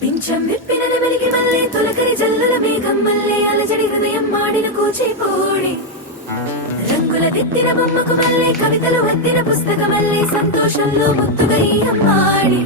పింఛం విప్పిన నెమలికి మల్లె తొలకరి జల్లుల మేఘం మల్లె అలజడి హృదయం మాడిన కూచిపోడి రంగుల దిద్దిన బొమ్మకు మల్లె కవితలు వద్దిన పుస్తక మల్లె సంతోషంలో ముద్దుగా ఈ అమ్మాడి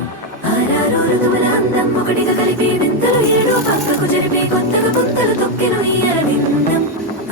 ఆరారు ఋతువుల అందం ఒకటిగా కలిపి వింతలు ఏడు పక్కకు జరిపే కొత్తగా పుంతలు తొక్కెను ఈ అరవిందం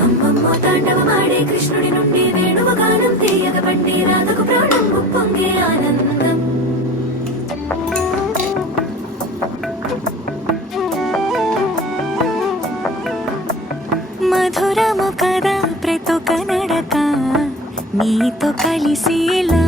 అమ్మమ్మో తాండవమాడే కృష్ణుడి నుండి వేణువ గానం తీయగ పండి రాధకు ప్రాణం ఉప్పొంగే ఆనందం మధురము కదా ప్రతొక నడక నీతో కలిసేలా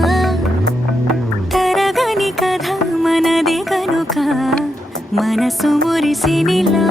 తరగని కథ మనదే కనుక మనసు మురిసినిలా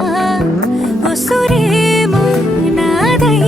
ఉసురేమో నాదై